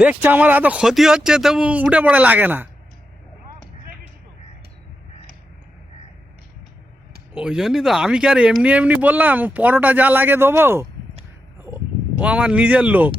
দেখছে আমার এত ক্ষতি হচ্ছে তবু উঠে পড়ে লাগে না। ওই জন্যই তো আমি কি আর এমনি এমনি বললাম পরোটা যা লাগে দেবো, ও আমার নিজের লোক।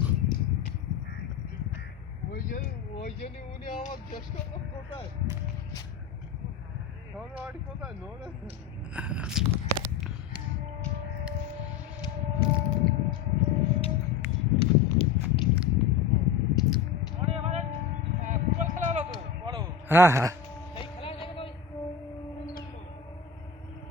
হ্যাঁ হ্যাঁ,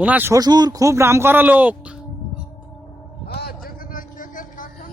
ওনার শ্বশুর খুব নামকরা লোক।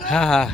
হ্যাঁ হ্যাঁ,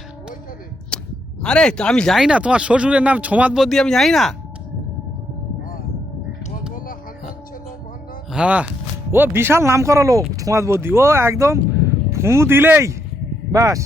আরে আমি জানি না তোমার শ্বশুরের নাম ছোমাদ বদ্দি, আমি জানি না। হ্যাঁ, ও বিশাল নামকরা লোক ছোমাদ বদ্দি, ও একদম ফু দিলেই ব্যাস।